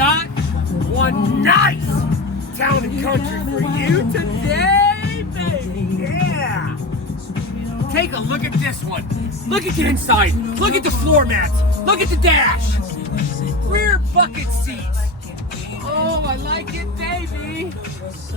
got one nice town and country for you today, baby. Yeah. Take a look at this one. Look at the inside. Look at the floor mats. Look at the dash. Rear bucket seats. Oh, I like it, baby.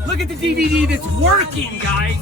Look at the DVD that's working, guys.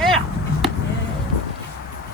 Yeah.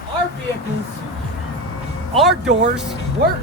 Our vehicles, our doors work.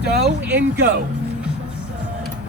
Stow N Go.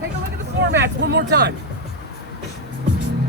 Take a look at the floor mats one more time.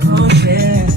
Oh yeah.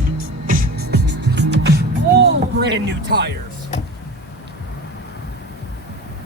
All brand new tires.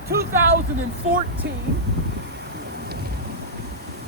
2014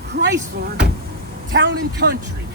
Chrysler Town and Country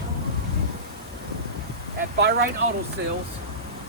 at Buy Right Auto Sales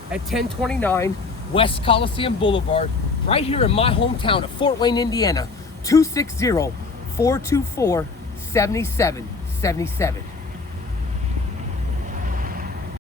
at 1029 West Coliseum Boulevard, right here in my hometown of Fort Wayne, Indiana. 260-424-7777.